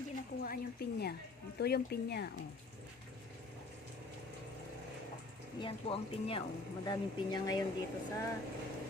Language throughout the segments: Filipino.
Hindi nakuhaan yung pinya. Ito yung pinya, oh. Yan po ang pinya, oh. Madaming pinya ngayon dito sa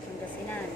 Pangasinan.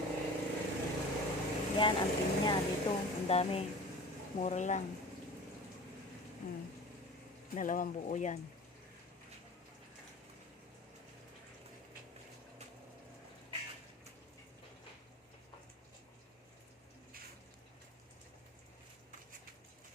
Yan ang pinya dito. Ang dami. Mura lang. Dalawang buo yan.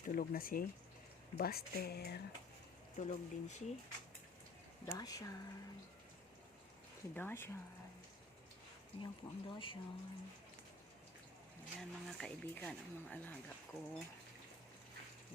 Tulog na si Buster. Tulog din si Dashan. Si Dashan. Ayan po ang Dashan. Ayan mga kaibigan, ang mga alaga ko.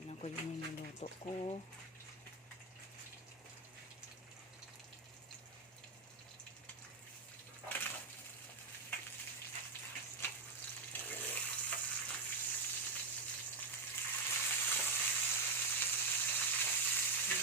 Ayan ko yung niluto ko.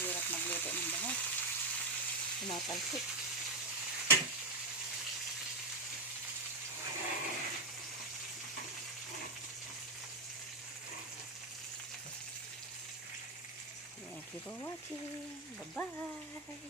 Hirap magluto ng bango. Tumatalsik. Thank you for watching. Bye-bye.